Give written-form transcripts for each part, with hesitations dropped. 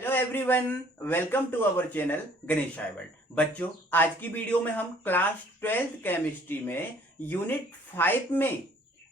Hello everyone, welcome to our channel Ganesh world. बच्चों, आज की वीडियो में हम क्लास 12th केमिस्ट्री में यूनिट 5 में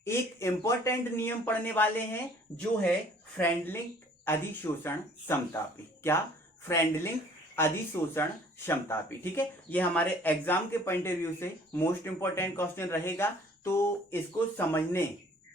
एक इम्पोर्टेंट नियम पढ़ने वाले हैं जो है फ्रेंडलिंग अधिशोषण समतापी। क्या? फ्रेंडलिंग अधिशोषण समतापी। ठीक है, ये हमारे एग्जाम के पॉइंट ऑफ व्यू से मोस्ट इंपॉर्टेंट क्वेश्चन रहेगा, तो इसको समझने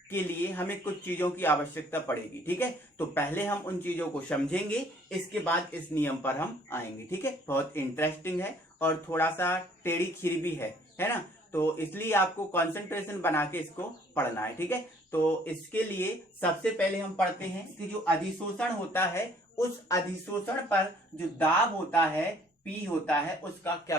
के लिए हमें कुछ चीजों की आवश्यकता पड़ेगी। ठीक है, तो पहले हम उन चीजों को समझेंगे, इसके बाद इस नियम पर हम आएंगे। ठीक है, बहुत इंटरेस्टिंग है और थोड़ा सा टेढ़ी खीर भी है ना, तो इसलिए आपको कंसंट्रेशन बना के इसको पढ़ना है। ठीक है, तो इसके लिए सबसे पहले हम पढ़ते हैं कि जो अधिशोषण होता है उस अधिशोषण पर जो दाब होता है, पी होता है, उसका क्या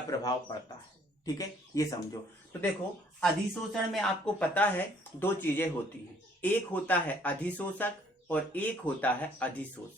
प्रभाव पड़ता है। ठीक है, ये समझो। तो देखो, अधिशोषण में आपको पता है दो चीजें होती हैं, एक होता है अधिशोषक और एक होता है अधिशोष।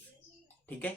ठीक है,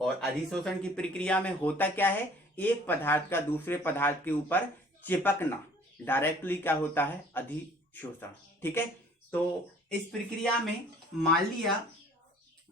और अधिशोषण की प्रक्रिया में होता क्या है, एक पदार्थ का दूसरे पदार्थ के ऊपर चिपकना, डायरेक्टली क्या होता है, अधिशोषण। ठीक है, तो इस प्रक्रिया में मान लिया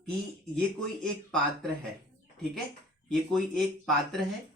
कि ये कोई एक पात्र है। ठीक है, ये कोई एक पात्र है।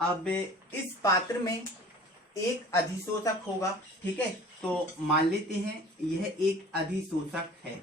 अब इस पात्र में एक अधिशोषक होगा। ठीक है, तो मान लेते हैं यह एक अधिशोषक है,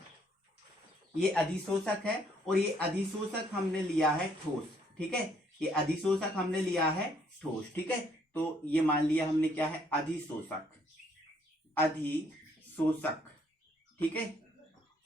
ये अधिशोषक है और ये अधिशोषक हमने लिया है ठोस। ठीक है, ये अधिशोषक हमने लिया है ठोस। ठीक है, तो ये मान लिया हमने क्या है, अधिशोषक, अधिशोषक। ठीक है,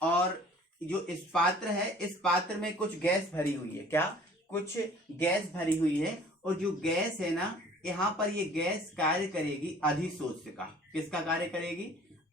और जो इस पात्र है, इस पात्र में कुछ गैस भरी हुई है। क्या? कुछ गैस भरी हुई है, और जो गैस है ना, यहां पर ये गैस कार्य करेगी अधिशोष्य का। किसका कार्य करेगी?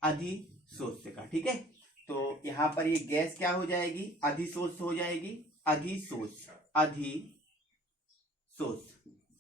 अधिशोष्य का। ठीक है, तो यहां पर ये गैस क्या हो जाएगी, अधिशोष हो जाएगी, अधिशोष, अधिशोष।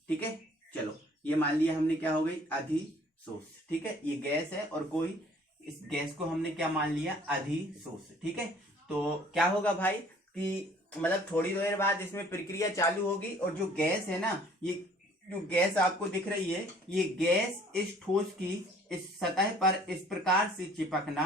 ठीक है, चलो ये मान लिया हमने क्या हो गई, अधिशोष। ठीक है, ये गैस है और कोई, इस गैस को हमने क्या मान लिया, अधिशोष। ठीक है, तो क्या होगा भाई कि मतलब थोड़ी देर बाद इसमें प्रक्रिया चालू होगी और जो गैस है ना, ये जो गैस आपको दिख रही है, ये गैस इस ठोस की इस सतह पर इस प्रकार से चिपकना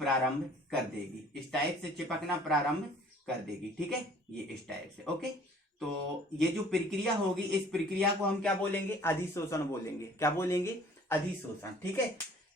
प्रारंभ कर देगी, इस टाइप से चिपकना प्रारंभ कर देगी। ठीक है, ये इस टाइप से। ओके, तो ये जो प्रक्रिया होगी, इस प्रक्रिया को हम क्या बोलेंगे, अधिशोषण बोलेंगे। क्या बोलेंगे? अधिशोषण। ठीक है,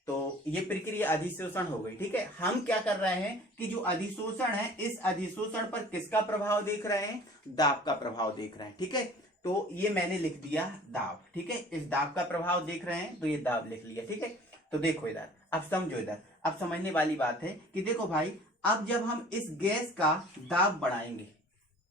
तो ये प्रक्रिया अधिशोषण हो गई। ठीक है, हम क्या कर रहे हैं कि जो अधिशोषण है, इस अधिशोषण पर किसका प्रभाव देख रहे हैं, दाब का प्रभाव देख रहे हैं। ठीक है, तो ये मैंने लिख दिया दाब। ठीक है, इस दाब का प्रभाव देख रहे हैं, तो ये दाब लिख लिया। ठीक है, तो देखो इधर, अब समझो इधर, अब समझने वाली बात है कि देखो भाई, अब जब हम इस गैस का दाब बढ़ाएंगे,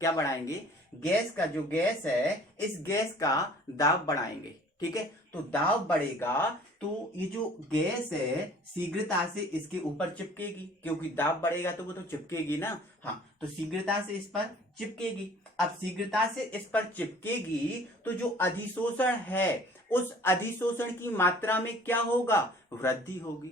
क्या बढ़ाएंगे, गैस का जो गैस है, इस गैस का दाब बढ़ाएंगे। ठीक है, तो दाब बढ़ेगा तो ये जो गैस है शीघ्रता से इसके ऊपर चिपकेगी, क्योंकि दाब बढ़ेगा तो वो तो चिपकेगी ना। हाँ, तो शीघ्रता से इस पर चिपकेगी। अब शीघ्रता से इस पर चिपकेगी तो जो अधिशोषण है, उस अधिशोषण की मात्रा में क्या होगा, वृद्धि होगी।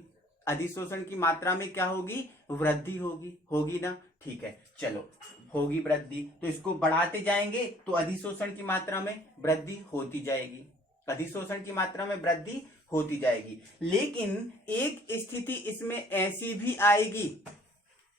अधिशोषण की मात्रा में क्या होगी, वृद्धि होगी। होगी ना? ठीक है, चलो, होगी वृद्धि, तो इसको बढ़ाते जाएंगे तो अधिशोषण की मात्रा में वृद्धि होती जाएगी, अधिशोषण की मात्रा में वृद्धि होती जाएगी। लेकिन एक स्थिति इसमें ऐसी भी आएगी,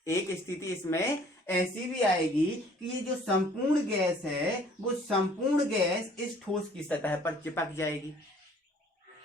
एक स्थिति इसमें ऐसी भी आएगी कि ये जो संपूर्ण गैस है, वो संपूर्ण गैस इस ठोस की सतह पर चिपक जाएगी,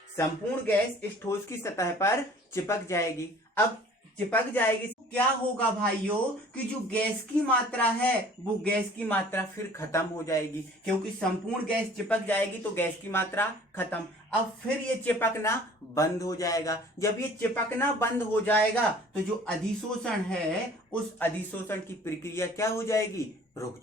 संपूर्ण गैस इस ठोस की सतह पर चिपक जाएगी। अब चिपक जाएगी, क्या होगा भाइयों कि जो गैस की मात्रा है, वो गैस की मात्रा फिर खत्म हो जाएगी, क्योंकि संपूर्ण गैस चिपक जाएगी तो गैस की मात्रा खत्म। अब फिर ये चिपकना बंद हो जाएगा। जब ये चिपकना बंद हो जाएगा तो जो अधिशोषण है, उस अधिशोषण की प्रक्रिया क्या हो जाएगी, रुक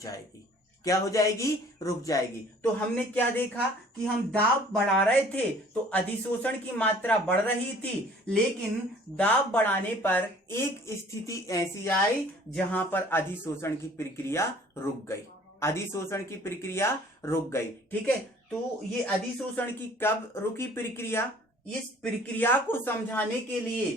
जाएगी। क्या हो जाएगी, रुक जाएगी। तो हमने क्या देखा कि हम दाब बढ़ा रहे थे तो अधिशोषण की मात्रा बढ़ रही थी, लेकिन दाब बढ़ाने पर एक स्थिति ऐसी आई जहां पर अधिशोषण की प्रक्रिया रुक गई, अधिशोषण की प्रक्रिया रुक गई। ठीक है, तो ये अधिशोषण की कब रुकी प्रक्रिया, इस प्रक्रिया को समझाने के लिए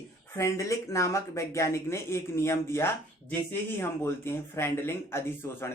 फ्रेंडलिक नामक वैज्ञानिक ने एक नियम दिया, जिसे ही हम बोलते हैं फ्रेंडलिंग अधिशोषण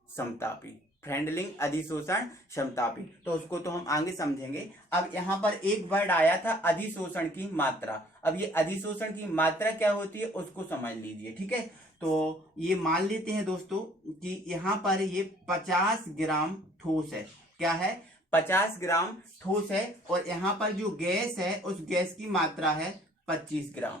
समतापी, फ्रेंडलिंग अधिशोषण समतापी। तो उसको तो हम आगे समझेंगे। अब यहाँ पर एक वर्ड आया था अधिशोषण की मात्रा। अब ये अधिशोषण की मात्रा क्या होती है उसको समझ लीजिए। ठीक है, तो ये मान लेते हैं दोस्तों कि यहाँ पर ये 50 ग्राम ठोस है। क्या है? 50 ग्राम ठोस है। और यहाँ पर जो गैस है उस गैस की मात्रा है 25 ग्राम।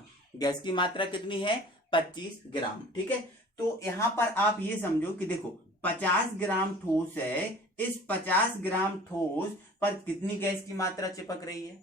गैस की मात्रा कितनी है? 25 ग्राम। ठीक है, तो यहाँ पर आप ये समझो कि देखो 50 ग्राम ठोस है, इस 50 ग्राम ठोस पर कितनी गैस की मात्रा चिपक रही है?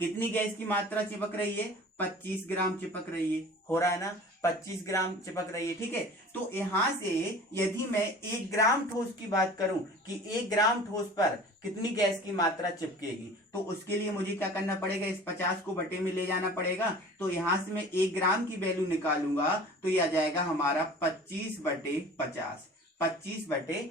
कितनी गैस की मात्रा चिपक रही है? 25 ग्राम चिपक रही है। हो रहा है ना? 25 ग्राम चिपक रही है। ठीक है, तो यहां से यदि मैं 1 ग्राम ठोस की बात करूं कि 1 ग्राम ठोस पर कितनी गैस की मात्रा चिपकेगी, तो उसके लिए मुझे क्या करना पड़ेगा? इस 50 को बटे में ले जाना पड़ेगा। तो यहां से मैं 1 ग्राम की वैल्यू निकालूंगा तो यह आ जाएगा हमारा 25 बटे 50। 25 बटे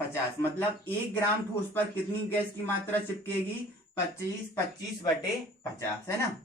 50 मतलब 1 ग्राम ठोस पर कितनी गैस की मात्रा चिपकेगी? 25 बटे 50, है ना?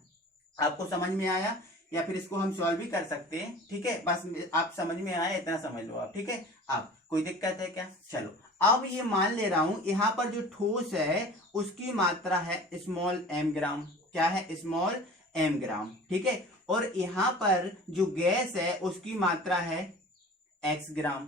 आपको समझ में आया? या फिर इसको हम सॉल्व भी कर सकते हैं। ठीक है, बस आप समझ में आया इतना समझ लो आप। ठीक है, आप कोई दिक्कत है क्या? चलो, अब ये मान ले रहा हूं यहाँ पर जो ठोस है उसकी मात्रा है स्मॉल m ग्राम। क्या है? स्मॉल m ग्राम। ठीक है, और यहाँ पर जो गैस है उसकी मात्रा है x ग्राम।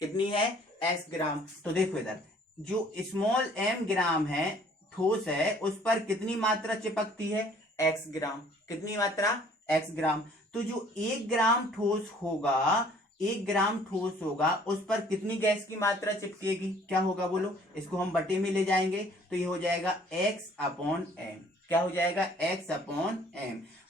कितनी है? x ग्राम। तो देखो इधर जो स्मॉल m ग्राम है ठोस है उस पर कितनी मात्रा चिपकती है? x ग्राम। कितनी मात्रा? x ग्राम। तो जो 1 ग्राम ठोस होगा, 1 ग्राम ठोस होगा उस पर कितनी गैस की मात्रा चिपकेगी? क्या होगा बोलो? इसको हम बटे में ले जाएंगे तो ये हो जाएगा x अपॉन m। क्या हो जाएगा? x upon m।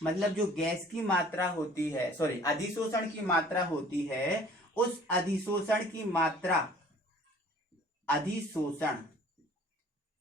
मतलब जो गैस की मात्रा होती है, सॉरी अधिशोषण की मात्रा होती है, उस अधिशोषण की मात्रा, अधिशोषण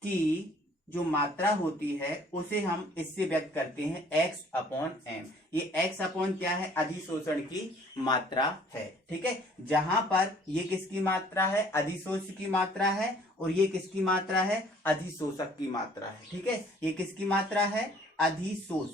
की जो मात्रा होती है उसे हम इससे व्यक्त करते हैं x अपॉन m। ये x अपॉन क्या है? अधिशोषण की मात्रा है। ठीक है, जहां पर ये किसकी मात्रा है? अधिशोष की मात्रा है। और ये किसकी मात्रा है? अधिशोषक की मात्रा है। ठीक है, ये किसकी मात्रा है? अधिशोष,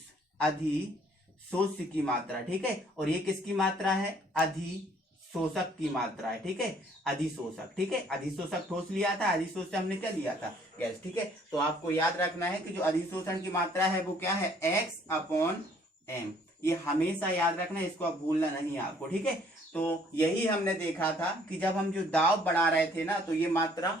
अधिशोष की मात्रा। ठीक है, और ये किसकी मात्रा है? अधिशोषक की मात्रा है। ठीक है, अधिशोषक। ठीक है, अधिशोषक ठोस लिया था, अधिशोष से हमने क्या लिया था? गैस। ठीक है, तो आपको याद रखना है कि जो अधिशोषण की मात्रा है वो क्या है? x upon m। ये हमेशा याद रखना है, इसको आप भूलना नहीं है आपको। ठीक है, तो यही हमने देखा था कि जब हम जो दाब बढ़ा रहे थे ना तो ये मात्रा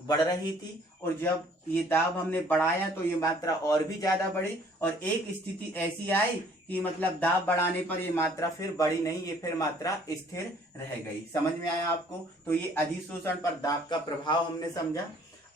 बढ़ रही थी, और जब ये दाब हमने बढ़ाया तो ये मात्रा और भी ज्यादा बढ़ी, और एक स्थिति ऐसी आई कि मतलब दाब बढ़ाने पर ये मात्रा फिर बढ़ी नहीं, ये फिर मात्रा स्थिर रह गई। समझ में आया आपको? तो ये अधिशोषण पर दाब का प्रभाव हमने समझा।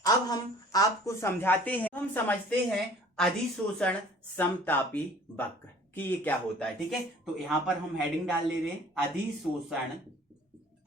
अब हम आपको समझाते हैं, हम समझते हैं अधिशोषण समतापी वक्र कि ये क्या होता है। ठीक है, तो यहां पर हम हेडिंग डाल ले रहे हैं अधिशोषण,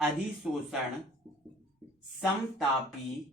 अधिशोषण समतापी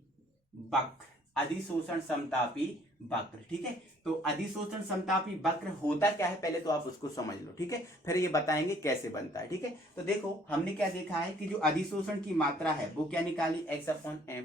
वक्र, अधिशोषण समतापी वक्र। ठीक है, तो अधिशोषण समतापी वक्र होता क्या है पहले तो आप उसको समझ लो। ठीक है, फिर ये बताएंगे कैसे बनता है। ठीक है, तो देखो हमने क्या देखा है कि जो अधिशोषण की मात्रा है वो क्या निकाली? x upon m।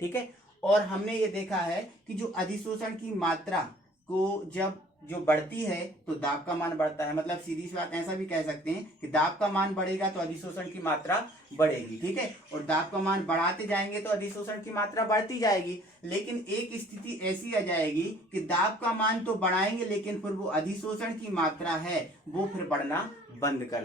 ठीक है, और हमने ये देखा है कि जो अधिशोषण की मात्रा को जब जो बढ़ती है तो दाब का मान बढ़ता है। मतलब सीधी सी बात ऐसा भी कह सकते हैं कि दाब का मान बढ़ेगा तो अधिशोषण की मात्रा बढ़ेगी। ठीक है, और दाब का मान बढ़ाते जाएंगे तो अधिशोषण की मात्रा बढ़ती जाएगी। लेकिन एक स्थिति ऐसी आ जाएगी कि दाब का मान तो बढ़ाएंगे लेकिन फिर वो अधिशोषण की मात्रा है वो फिर बढ़ना बंद कर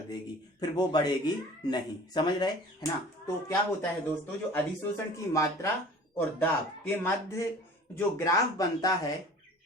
देगी, फिर वो बढ़ेगी नहीं। समझ रहे है ना? तो क्या होता है दोस्तों, जो अधिशोषण की मात्रा और दाब के मध्य जो ग्राफ बनता है,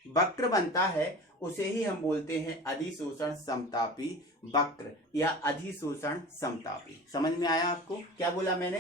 वक्र बनता है, उसे ही हम बोलते हैं अधिशोषण समतापी वक्र या अधिशोषण समतापी। समझ में आया आपको? क्या बोला मैंने?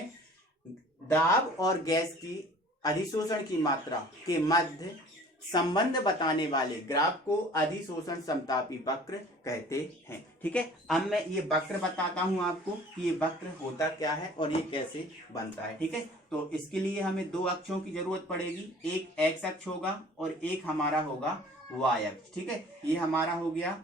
दाब और गैस की अधिशोषण की मात्रा के मध्य संबंध बताने वाले ग्राफ को अधिशोषण समतापी वक्र कहते हैं। ठीक है, अब मैं ये वक्र बताता हूं आपको कि ये वक्र होता क्या है और ये कैसे बनता है। ठीक है, तो इसके लिए हमें 2 अक्षों की जरूरत पड़ेगी, एक x अक्ष होगा और एक हमारा होगा y अक्ष। ठीक है, ये हमारा हो गया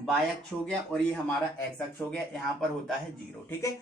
y अक्ष हो गया और ये हमारा x अक्ष हो गया। यहाँ पर होता है 0। ठीक है,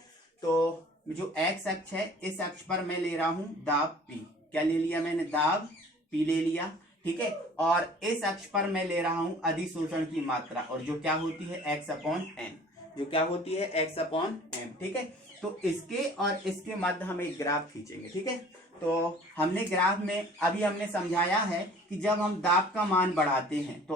तो जो x अक्ष है इस अक्ष पर मैं ले रहा हूं दाब P। क्या ले लिया मैंने? दाब P ले लिया। ठीक है, और इस अक्ष पर मैं ले रहा हूं अधिशोषण की मात्रा, और जो क्या होती है x अपॉन m, जो क्या होती है x अपॉन m। ठीक है, तो इसके और इसके मध्य हम एक ग्राफ खींचेंगे। ठीक है, तो हमने ग्राफ में अभी हमने समझाया है कि जब हम दाब का मान बढ़ाते हैं तो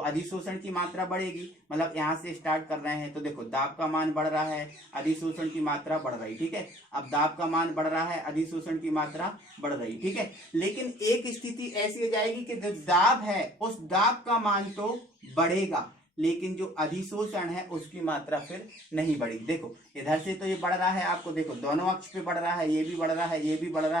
अधिशोषण की मात्रा बढ़ेगी। मतलब यहाँ से स्टार्ट कर रहे हैं तो देखो दाब का मान बढ़ रहा है, अधिशोषण की मात्रा बढ़ रही, ठीक है। अब दाब का मान बढ़ रहा है, अधिशोषण की मात्रा बढ़ रही, ठीक है। लेकिन एक स्थिति ऐसी हो जाएगी कि जो दाब है उस दाब का मान तो बढ़ेगा, लेकिन जो अधिशोषण है उसकी मात्रा फिर नहीं बढ़ेगी। देखो इधर से तो ये बढ़ रहा है, आपको देखो दोनों अक्ष पे बढ़ रहा है, ये भी बढ़ रहा है, ये भी बढ़ रहा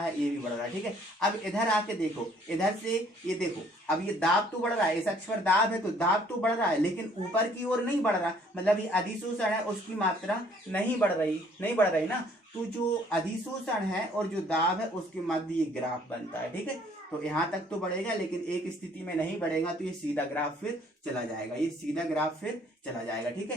है, ये भी बढ़ रहा है, ठीक है। अब इधर आके देखो, इधर से ये देखो, अब ये दाब तो बढ़ रहा है, इस अक्ष पर दाब है तो दाब तो बढ़ रहा है, लेकिन ऊपर की ओर नहीं बढ़ रहा, मतलब ये अधिशोषण है उसकी मात्रा नहीं बढ़ रही ना। तो जो अधिशोषण है और जो दाब है उसके मध्य ये ग्राफ बनता है, ठीक है। तो यहाँ तक तो बढ़ेगा, लेकिन एक स्थिति में नहीं बढ़ेगा, तो ये सीधा ग्राफ फिर चला जाएगा, ये सीधा ग्राफ फिर चला जाएगा, ठीक है।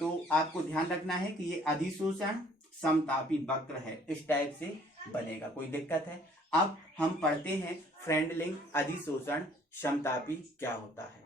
तो आपको ध्यान रखना है कि ये अधिशोषण समतापी वक्र है, इस टाइप से बनेगा। कोई दिक्कत है? अब हम पढ़ते हैं फ्रेंडलिंग अधिशोषण समतापी क्या होता है।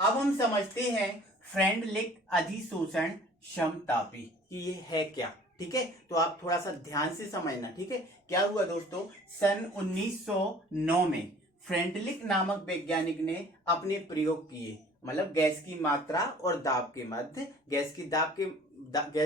अब हम समझते हैं फ्रेंडलिंग अधिशोषण समतापी कि ये है क्या, ठीक है। तो आप थोड़ा सा ध्यान से समझना, ठीक है। क्या हुआ दोस्तों, सन 1909 में फ्रेंडलिक नामक वैज्ञानिक ने अपने प्रयोग किए, मतलब गैस की मात्रा और दाब के मध्य, गैस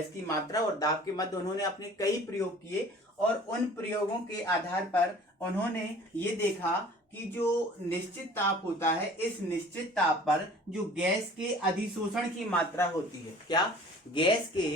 की मात्रा और दाब के मध्य उन्होंने अपने कई प्रयोग किए, और उन प्रयोगों के आधार पर उन्होंने ये देखा कि जो निश्चित ताप होता है, इस निश्चित ताप पर जो गैस के अधिशोषण की मात्रा होती है, क्या गैस के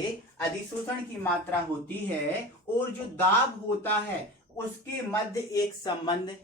अधिशोषण की मात्रा होती है और जो दाब होता है उसके मध्य एक संबंध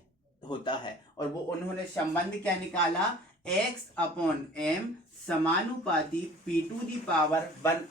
होता है, और वो उन्होंने संबंध क्या निकाला, x/m समानुपाती P⁻1/m।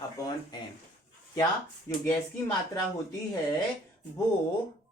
क्या जो गैस की मात्रा होती है वो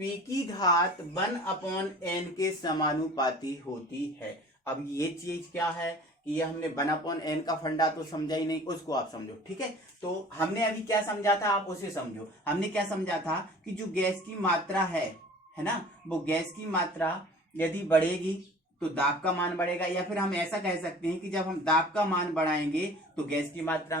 P की घात 1/n के समानुपाती होती है। अब ये चीज क्या है कि ये हमने 1/n का फंडा तो समझा ही नहीं, उसको आप समझो, ठीक है। तो हमने अभी क्या समझा था आप उसे समझो। हमने क्या समझा था कि जो गैस की मात्रा है ना, वो गैस की मात्रा यदि बढ़ेगी तो दाब का मान बढ़ेगा, या फिर हम ऐसा कह सकते हैं कि जब हम दाब का मान बढ़ाएंगे तो गैस की मात्रा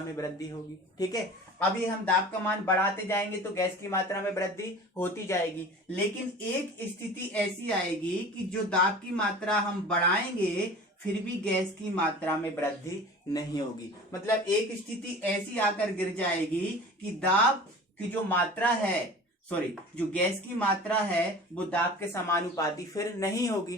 में वृद्धि होगी, ठीक है। अभी हम दाब का मान बढ़ाते जाएंगे तो गैस की मात्रा में वृद्धि होती जाएगी, लेकिन एक स्थिति ऐसी आएगी कि जो दाब की मात्रा हम बढ़ाएंगे फिर भी गैस की मात्रा में वृद्धि नहीं होगी। मतलब एक स्थिति ऐसी आकर गिर जाएगी कि दाब की जो मात्रा है, जो गैस की मात्रा है वो दाब के समानुपाती फिर नहीं होगी,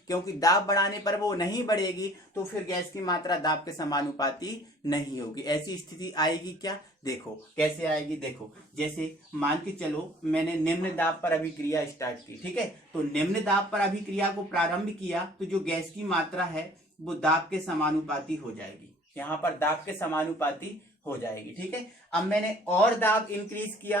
क्योंकि दाब बढ़ाने पर वो नहीं बढ़ेगी, तो फिर गैस की मात्रा दाब के समानुपाती नहीं होगी। ऐसी स्थिति आएगी क्या, देखो कैसे आएगी। देखो जैसे मान के चलो मैंने निम्न दाब पर अभिक्रिया स्टार्ट की, ठीक है। तो निम्न दाब पर अभिक्रिया को प्रारंभ किया तो जो गैस की मात्रा है वो दाब के समानुपाती हो जाएगी, यहाँ पर दाब के समानुपाती हो जाएगी, ठीक है। अब मैंने और दाब इंक्रीज किया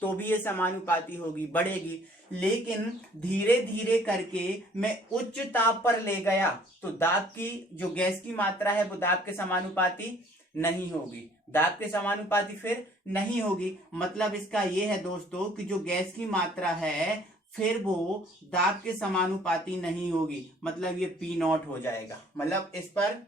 तो भी ये समानुपाती होगी, बढ़ेगी, लेकिन धीरे धीरे करके मैं उच्च ताप पर ले गया तो दाब की जो गैस की मात्रा है वो दाब के समानुपाती नहीं होगी, दाब के समानुपाती फिर नहीं होगी। मतलब इसका ये है दोस्तों कि जो गैस की मात्रा है फिर वो दाब के समानुपाती नहीं होगी, मतलब ये P0 हो जाएगा, मतलब इस पर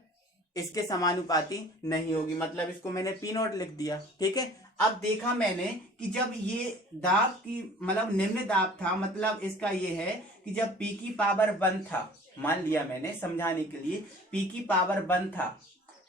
इसके समानुपाती नहीं होगी, मतलब इसको मैंने P0 लिख दिया, ठीक है। अब देखा मैंने कि जब ये दाब की मतलब निम्न दाब था, मतलब इसका ये है कि जब P की पावर 1 था, मान लिया मैंने समझाने के लिए P की पावर 1 था,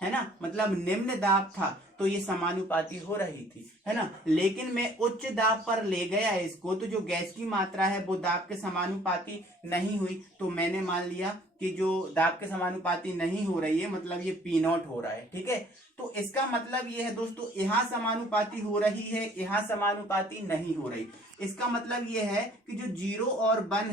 है ना, मतलब निम्न दाब था तो ये समानुपाती हो रही थी, है ना। लेकिन मैं उच्च दाब पर ले गया इसको तो जो गैस की मात्रा है वो दाब के समानुपाती नहीं हुई, तो मैंने मान लिया कि जो दाब के समानुपाती नहीं हो रही है मतलब ये P0 हो रहा है, ठीक है। तो इसका मतलब ये है दोस्तों, यहाँ समानुपाती हो रही है, यहाँ समानुपाती नहीं हो रही। इसका मतलब ये है कि जो 0 और 1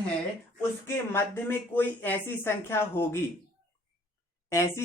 है उसके मध्य में कोई ऐसी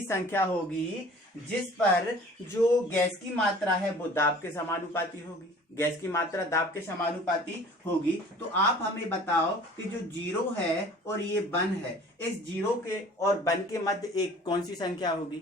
संख्या होगी जिस पर जो गैस की मात्रा है वो दाब के समानुपाती होगी, गैस की मात्रा दाब के समानुपाती होगी। तो आप हमें बताओ कि जो 0 है और ये 1 है, इस 0 के और 1 के मध्य एक कौन सी संख्या होगी,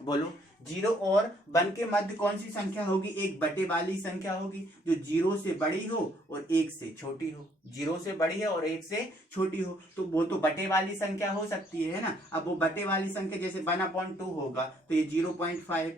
बोलो। 0 और 1 के मध्य कौन सी संख्या होगी, एक बटे वाली संख्या होगी जो 0 से बड़ी हो और 1 से छोटी हो, 0 से बड़ी है और 1 से छोटी हो, तो वो तो बटे वाली संख्या हो सकती है ना। अब वो बटे वाली संख्या जैसे 1/2 होगा तो ये 0.5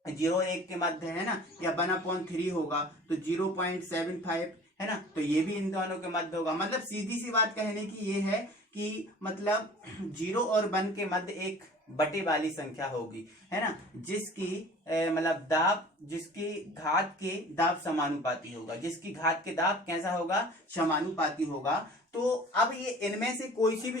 0 1 के मध्य है ना, या 1/3 होगा तो 0.75 है ना, तो ये भी इन दोनों के मध्य होगा। मतलब सीधी सी बात कहने की ये है कि मतलब 0 और 1 के मध्य एक बटे वाली संख्या होगी, है ना, जिसकी मतलब दाब, जिसकी घात के दाब समानुपाती होगा, जिसकी घात के दाब कैसा होगा, समानुपाती होगा। तो अब ये इनमें से कोई सी भी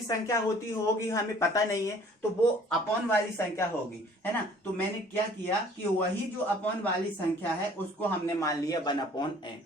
संख्या होती होगी, हमें पता नहीं है, तो वो अपॉन वाली संख्या होगी, है ना। तो मैंने क्या किया कि वही जो अपॉन वाली संख्या है उसको हमने मान लिया 1/n,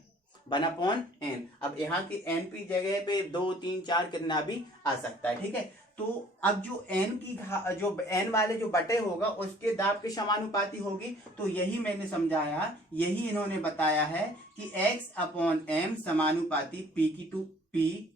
1/n। अब यहाँ की n की जगह पे 2, 3, 4 कितना भी आ सकता है, ठीक है। तो अब जो n की जो n वाले जो बटे होगा उसके दाब के समानुपाती होगी। तो यही मैंने समझाया, यही इन्होंने बताया है कि x/m समानुपाती p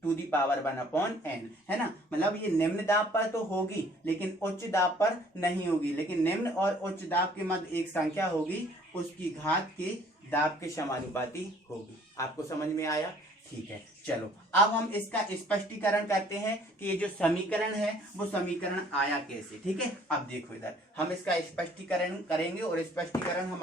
to the power 1/n, है ना। मतलब ये निम्न दाब पर तो होगी लेकिन उच्च दाब पर नहीं होगी, लेकिन निम्न और उच्च दाब के मध्य एक संख्या होगी, उसकी घात के दाब के समानुपाती होगी। आपको समझ में आया? ठीक है, चलो अब हम इसका स्पष्टीकरण करते हैं कि ये जो समीकरण है वो समीकरण आया कैसे, ठीक है। अब देखो इधर हम इसका स्पष्टीकरण करेंगे और स्पष्टीकरण हम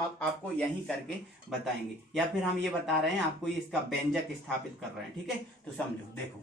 आपको यहीं करके बताएंगे, या फिर हम ये बता रहे हैं आपको, ये इसका व्यंजक स्थापित कर रहे हैं, ठीक है। तो समझो, देखो,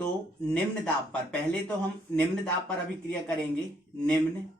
तो निम्न दाब पर, पहले तो हम निम्न दाब पर अभिक्रिया करेंगे, निम्न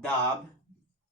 दाब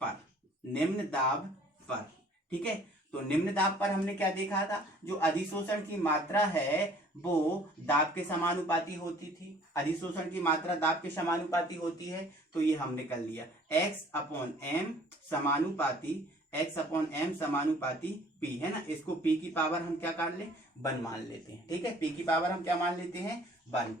पर, निम्न दाब पर, ठीक है। तो निम्न दाब पर हमने क्या देखा था, जो अधिशोषण की मात्रा है वो दाब के समानुपाती होती थी, अधिशोषण की मात्रा दाब के समानुपाती होती है। तो ये हमने कर लिया, x/m समानुपाती, x/m समानुपाती p, है ना। इसको p की पावर हम क्या कर ले, 1 मान लेते हैं, ठीक है। p की पावर हम क्या मान लेते हैं, 1,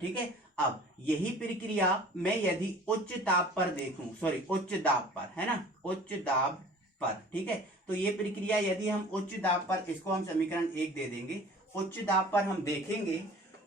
ठीक है। अब यही प्रक्रिया मैं यदि उच्च दाब पर देखूं, सॉरी उच्च दाब पर, है ना, उच्च दाब पर, ठीक है। तो ये प्रक्रिया यदि हम उच्च दाब पर, इसको हम समीकरण 1 दे देंगे, उच्च दाब पर हम देखेंगे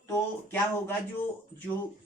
तो क्या होगा, जो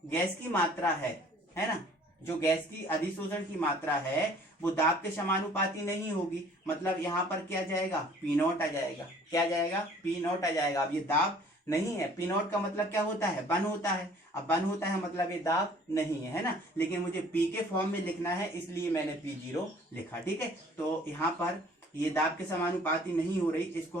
गैस की मात्रा है ना, जो गैस की अधिशोषण की मात्रा है वो दाब के समानुपाती नहीं होगी। मतलब यहाँ पर क्या जाएगा, P0 आ जाएगा, क्या जाएगा, P0 आ जाएगा। अब ये दाब नहीं है, P0 का मतलब क्या होता है, 1 होता है। अब 1 होता है मतलब ये दाब नहीं है ना, लेकिन मुझे P के फॉर्म में लिखना है, इसलिए मैंने P0 लिखा, ठीक है। तो यहाँ पर ये दाब के समानुपाती नहीं हो रही, इसको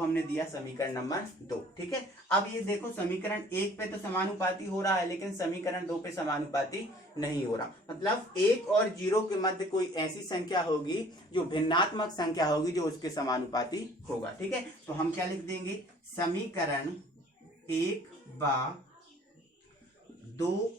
हमने दिया समीकरण नंबर 2, ठीक है। अब ये देखो, समीकरण 1 पे तो समानुपाती हो रहा है लेकिन समीकरण 2 पे समानुपाती नहीं हो रहा। मतलब 1 और 0 के मध्य कोई ऐसी संख्या होगी जो भिन्नात्मक संख्या होगी जो उसके समानुपाती होगा, ठीक है। तो हम क्या लिख देंगे, समीकरण 1/2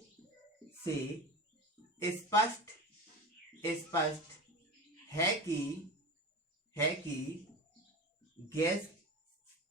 से स्पष्ट है कि गैस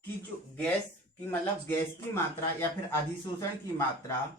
की, जो गैस की मतलब गैस की मात्रा या फिर अधिशोषण की मात्रा,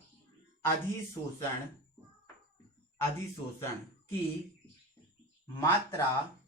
अधिशोषण की मात्रा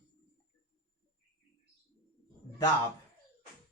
दाब,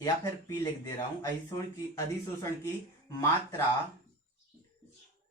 या फिर P लिख दे रहा हूं, अधिशोषण की मात्रा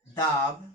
दाब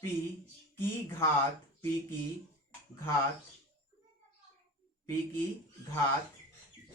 P की घात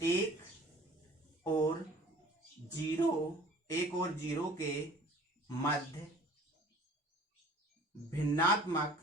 1 और 0 के मध्य भिन्नात्मक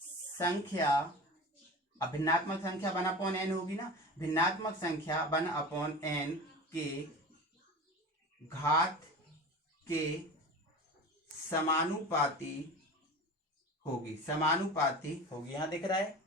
संख्या, अब भिन्नात्मक संख्या 1/n होगी ना, भिन्नात्मक संख्या 1/n के घात के समानुपाती होगी, यहाँ दिख रहा है,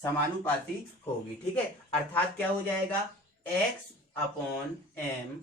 समानुपाती होगी, ठीक है। अर्थात क्या हो जाएगा, x/m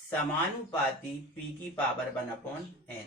समानुपाती p की पावर 1/n,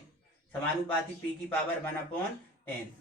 समानुपाती p की पावर 1/n,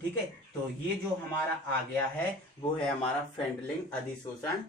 ठीक है। तो ये जो हमारा आ गया है वो है हमारा फेंडलिंग अधिशोषण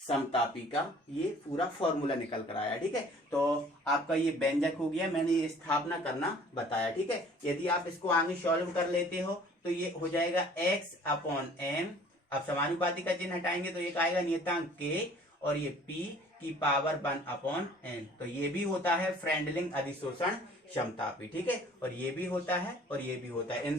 समतापी का ये पूरा फॉर्मूला निकल कर आया, ठीक है। तो आपका ये व्यंजक हो गया, मैंने ये स्थापना करना बताया, ठीक है। यदि आप इसको आगे सॉल्व कर लेते हो तो ये हो जाएगा x/m, अब समानुपाती का चिन्ह हटाएंगे तो ये आएगा नियतांक k और ये p की पावर 1/n। तो ये भी होता है फ्रेंडलिंग अधिशोषण समतापी, ठीक है। और ये भी होता है और ये भी होता है, इन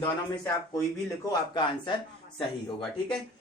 दोनों में से आप कोई भी लिखो, आपका आंसर सही होगा, ठीक है।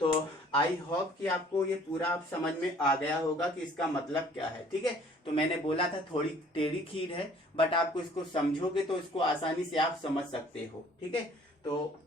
तो आई होप कि आपको ये पूरा आप समझ में आ गया होगा कि इसका मतलब क्या है, ठीक है। तो मैंने बोला था थोड़ी टेढ़ी खीर है, बट आपको इसको समझोगे तो इसको आसानी से आप समझ सकते हो, ठीक है। तो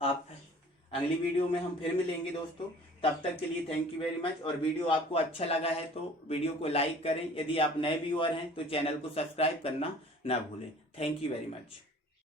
आप अगली वीडियो में हम फिर मिलेंगे दोस्तों। तब तक के लिए थैंक यू वेरी मच। और वीडियो आपको अच्छा लगा है तो वीडियो को लाइक करें, यदि आप नए व्यूअर हैं तो चैनल को सब्सक्राइब करना ना भूलें। Thank you very much.